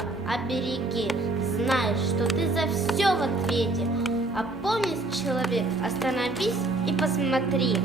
небо обереги. Знай, что ты за все в ответе. Опомнись, человек, остановись и посмотри.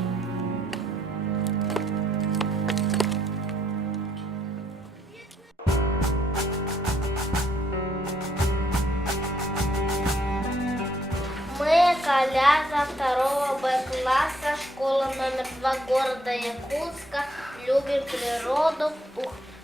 Мы, коллега 2 Б класса, школа номер 2 города Якутска, любим природу,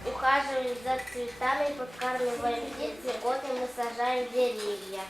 ухаживаем за цветами, подкармливаем птиц, и год мы сажаем деревья.